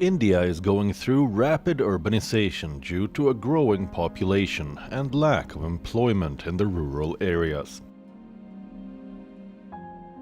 India is going through rapid urbanization due to a growing population and lack of employment in the rural areas.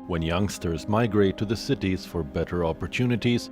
When youngsters migrate to the cities for better opportunities,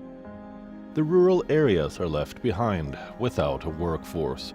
the rural areas are left behind without a workforce,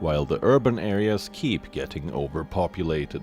while the urban areas keep getting overpopulated.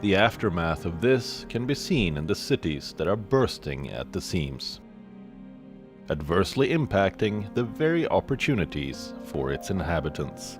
The aftermath of this can be seen in the cities that are bursting at the seams, adversely impacting the very opportunities for its inhabitants.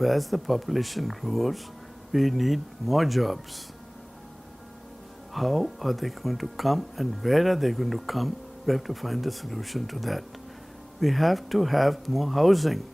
As the population grows, we need more jobs. How are they going to come and where are they going to come? We have to find a solution to that. We have to have more housing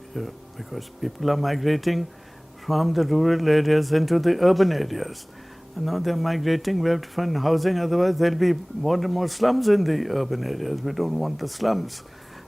because people are migrating from the rural areas into the urban areas. And now they're migrating, we have to find housing, otherwise there'll be more and more slums in the urban areas. We don't want the slums.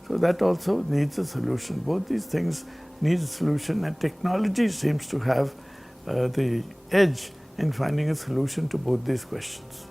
So that also needs a solution. Both these things need a solution, and technology seems to have the edge in finding a solution to both these questions.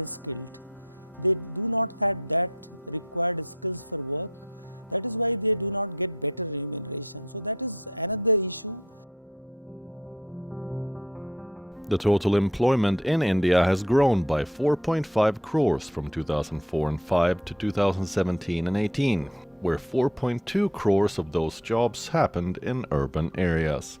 The total employment in India has grown by 4.5 crores from 2004 and 5 to 2017 and 18, where 4.2 crores of those jobs happened in urban areas.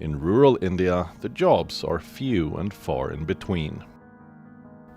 In rural India, the jobs are few and far in between,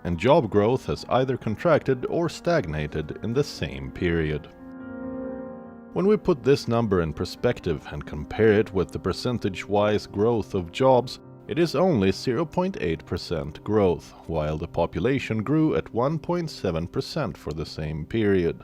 and job growth has either contracted or stagnated in the same period. When we put this number in perspective and compare it with the percentage-wise growth of jobs, it is only 0.8% growth, while the population grew at 1.7% for the same period.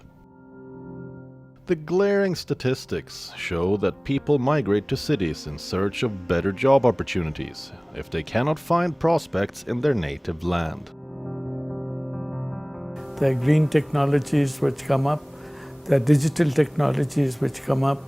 The glaring statistics show that people migrate to cities in search of better job opportunities if they cannot find prospects in their native land. There are green technologies which come up, there are digital technologies which come up.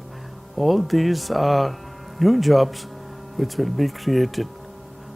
All these are new jobs which will be created.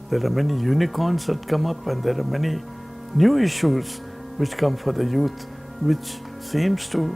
There are many unicorns that come up, and there are many new issues which come for the youth, which seems to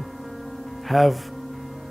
have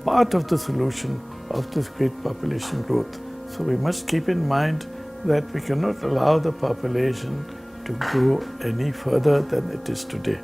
part of the solution of this great population growth. So we must keep in mind that we cannot allow the population to grow any further than it is today.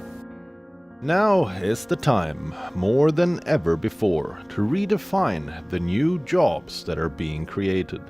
Now is the time, more than ever before, to redefine the new jobs that are being created.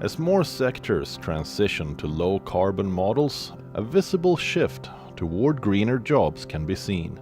As more sectors transition to low-carbon models, a visible shift toward greener jobs can be seen.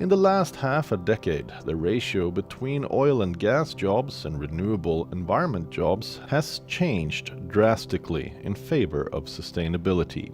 In the last half a decade, the ratio between oil and gas jobs and renewable environment jobs has changed drastically in favor of sustainability.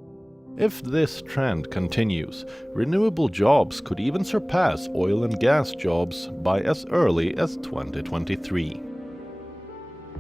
If this trend continues, renewable jobs could even surpass oil and gas jobs by as early as 2023.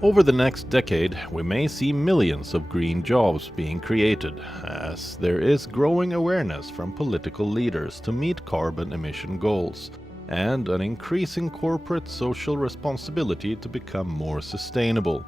Over the next decade, we may see millions of green jobs being created, as there is growing awareness from political leaders to meet carbon emission goals, and an increasing corporate social responsibility to become more sustainable.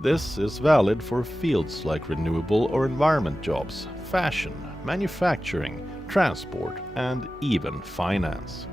This is valid for fields like renewable or environment jobs, fashion, manufacturing, transport, and even finance.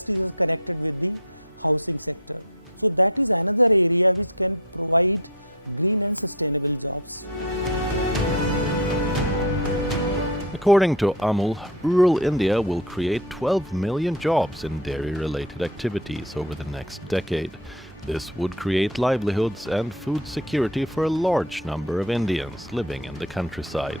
According to Amul, rural India will create 12 million jobs in dairy-related activities over the next decade. This would create livelihoods and food security for a large number of Indians living in the countryside.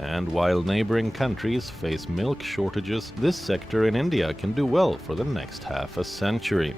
And while neighboring countries face milk shortages, this sector in India can do well for the next half a century.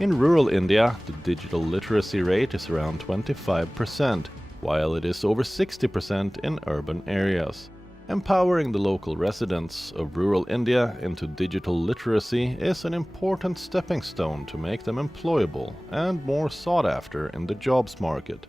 In rural India, the digital literacy rate is around 25%, while it is over 60% in urban areas. Empowering the local residents of rural India into digital literacy is an important stepping stone to make them employable and more sought after in the jobs market.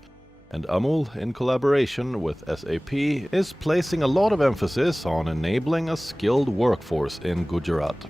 And Amul, in collaboration with SAP, is placing a lot of emphasis on enabling a skilled workforce in Gujarat.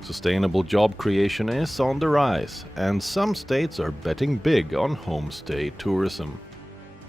Sustainable job creation is on the rise, and some states are betting big on homestay tourism.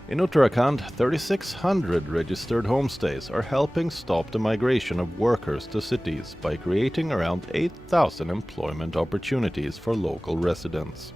In Uttarakhand, 3,600 registered homestays are helping stop the migration of workers to cities by creating around 8,000 employment opportunities for local residents.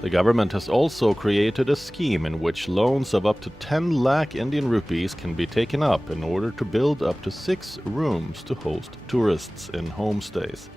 The government has also created a scheme in which loans of up to 10 lakh Indian rupees can be taken up in order to build up to 6 rooms to host tourists in homestays.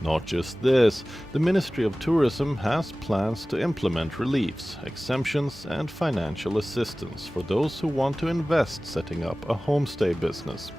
Not just this, the Ministry of Tourism has plans to implement reliefs, exemptions, and financial assistance for those who want to invest setting up a homestay business.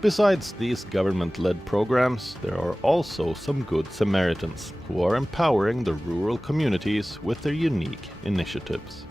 Besides these government-led programs, there are also some good Samaritans who are empowering the rural communities with their unique initiatives.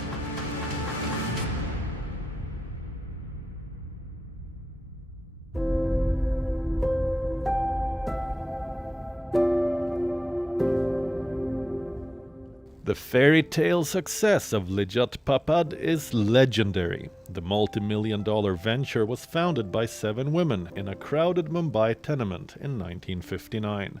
The fairy tale success of Lijjat Papad is legendary. The multi-million-dollar venture was founded by 7 women in a crowded Mumbai tenement in 1959.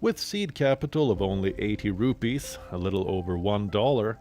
With seed capital of only 80 rupees, a little over $1,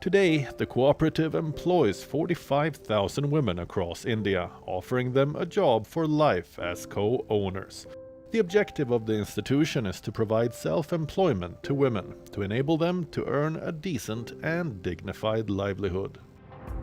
today the cooperative employs 45,000 women across India, offering them a job for life as co-owners. The objective of the institution is to provide self-employment to women, to enable them to earn a decent and dignified livelihood.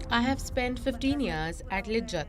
I have spent 15 years at Lijjat.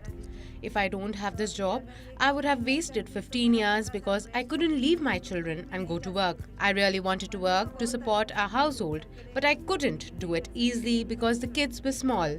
If I don't have this job, I would have wasted 15 years because I couldn't leave my children and go to work. I really wanted to work to support our household, but I couldn't do it easily because the kids were small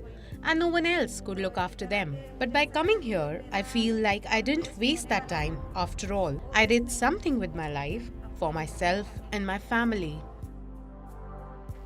and no one else could look after them. But by coming here, I feel like I didn't waste that time after all. I did something with my life for myself and my family.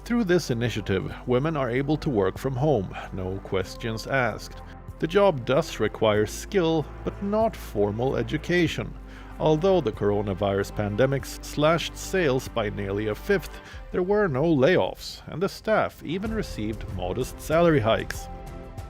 Through this initiative, women are able to work from home, no questions asked. The job does require skill, but not formal education. Although the coronavirus pandemic slashed sales by nearly a fifth, there were no layoffs, and the staff even received modest salary hikes.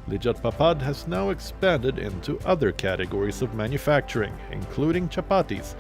Lijjat Papad has now expanded into other categories of manufacturing, including chapatis,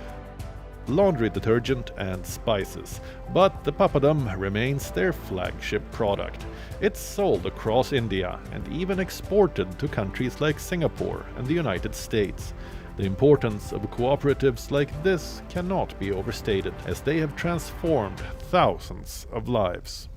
laundry detergent, and spices. But the papadam remains their flagship product. It's sold across India and even exported to countries like Singapore and the United States. The importance of cooperatives like this cannot be overstated, as they have transformed thousands of lives.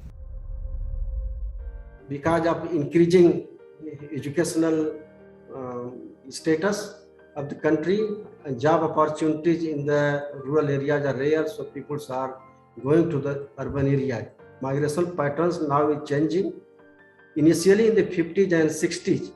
Because of increasing educational status of the country, and job opportunities in the rural areas are rare, so people are going to the urban areas. Migration patterns now is changing. Initially in the 50s and 60s,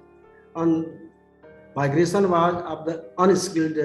migration was of the unskilled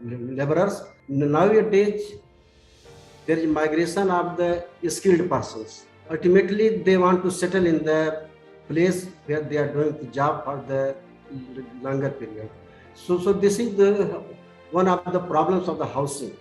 laborers. Nowadays, there is migration of the skilled persons. Ultimately, they want to settle in the place where they are doing the job for the longer period. So this is one of the problems of the housing.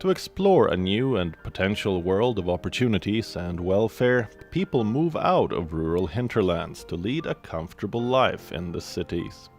To explore a new and potential world of opportunities and welfare, people move out of rural hinterlands to lead a comfortable life in the cities.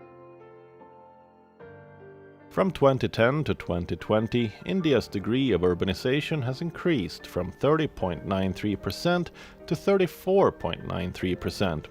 From 2010 to 2020, India's degree of urbanisation has increased from 30.93% to 34.93%.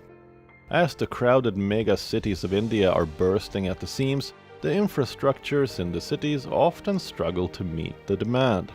As the crowded mega-cities of India are bursting at the seams, the infrastructures in the cities often struggle to meet the demand.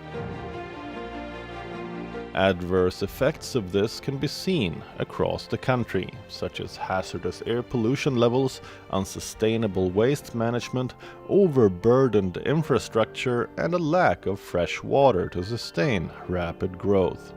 Adverse effects of this can be seen across the country, such as hazardous air pollution levels, unsustainable waste management, overburdened infrastructure, and a lack of fresh water to sustain rapid growth.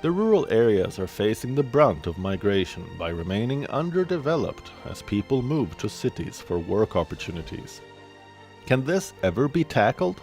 The rural areas are facing the brunt of migration by remaining underdeveloped as people move to cities for work opportunities. Can this ever be tackled?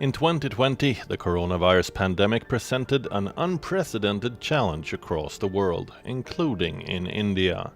In 2020, the coronavirus pandemic presented an unprecedented challenge across the world, including in India.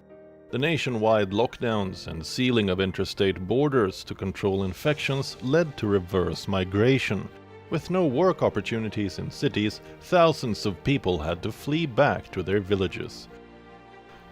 The nationwide lockdowns and sealing of interstate borders to control infections led to reverse migration. With no work opportunities in cities, thousands of people had to flee back to their villages.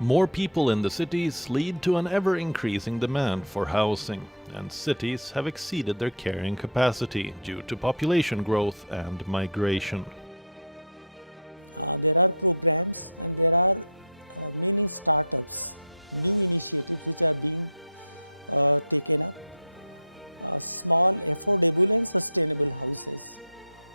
More people in the cities lead to an ever-increasing demand for housing, and cities have exceeded their carrying capacity due to population growth and migration.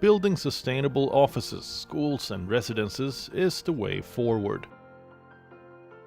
Building sustainable offices, schools and residences is the way forward.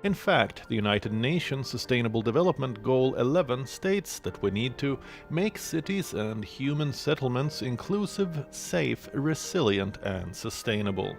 In fact, the United Nations Sustainable Development Goal 11 states that we need to make cities and human settlements inclusive, safe, resilient and sustainable.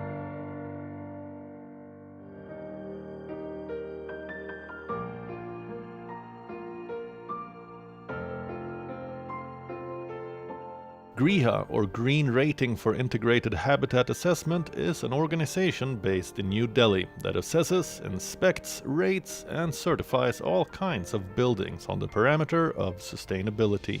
GRIHA, or Green Rating for Integrated Habitat Assessment, is an organization based in New Delhi that assesses, inspects, rates and certifies all kinds of buildings on the parameter of sustainability.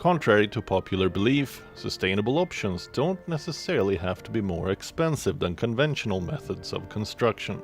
Contrary to popular belief, sustainable options don't necessarily have to be more expensive than conventional methods of construction.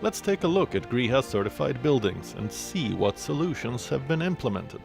Let's take a look at GREHA certified buildings and see what solutions have been implemented.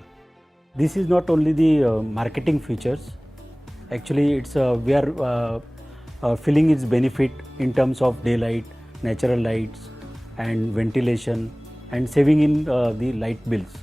This is not only the marketing features. Actually, we are feeling its benefit in terms of daylight, natural lights, and ventilation, and saving in the light bills.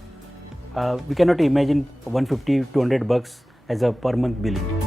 We cannot imagine 150 200 bucks as a per month billing.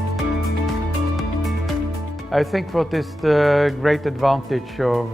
I think what is the great advantage of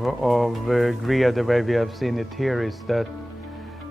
GREHA, the way we have seen it here, is that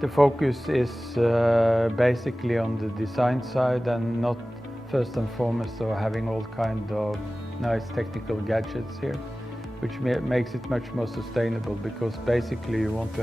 the focus is basically on the design side and not first and foremost of having all kind of nice technical gadgets here, which makes it much more sustainable, because basically you want to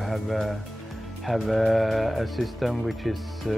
have a system which is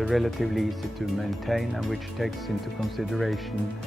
relatively easy to maintain and which takes into consideration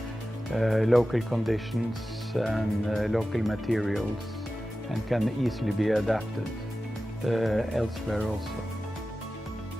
local conditions and local materials and can easily be adapted elsewhere also.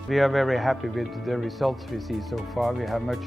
We are very happy with the results we see so far. We have much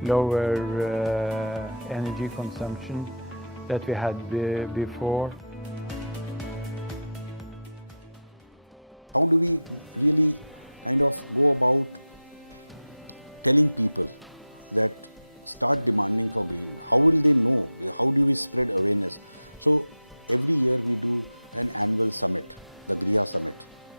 lower energy consumption that we had before.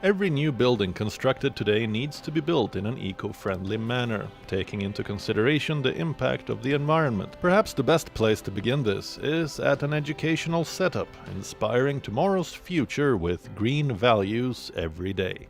Every new building constructed today needs to be built in an eco-friendly manner, taking into consideration the impact of the environment. Perhaps the best place to begin this is at an educational setup, inspiring tomorrow's future with green values every day.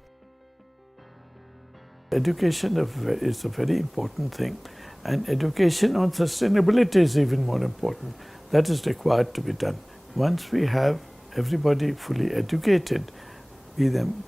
Education is a very important thing, and education on sustainability is even more important. That is required to be done. Once we have everybody fully educated,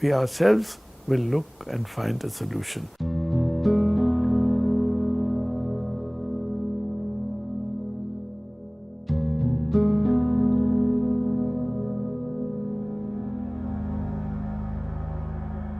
we ourselves will look and find a solution.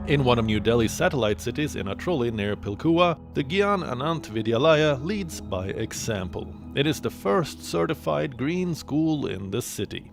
In one of New Delhi's satellite cities in Atroli near Pilkua, the Gyan Anant Vidyalaya leads by example. It is the first certified green school in the city.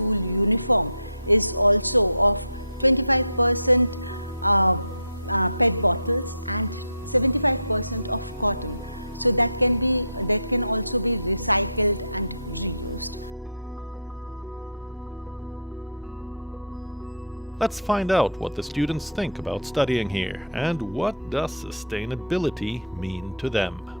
Let's find out what the students think about studying here and what does sustainability mean to them.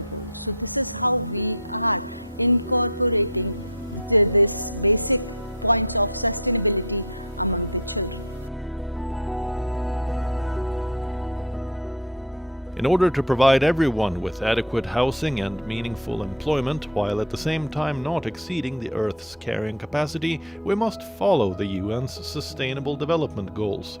In order to provide everyone with adequate housing and meaningful employment, while at the same time not exceeding the Earth's carrying capacity, we must follow the UN's Sustainable Development Goals.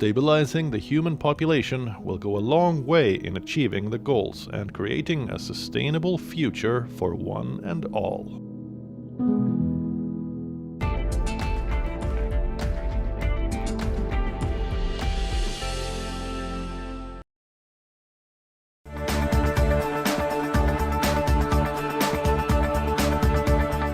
Stabilizing the human population will go a long way in achieving the goals and creating a sustainable future for one and all.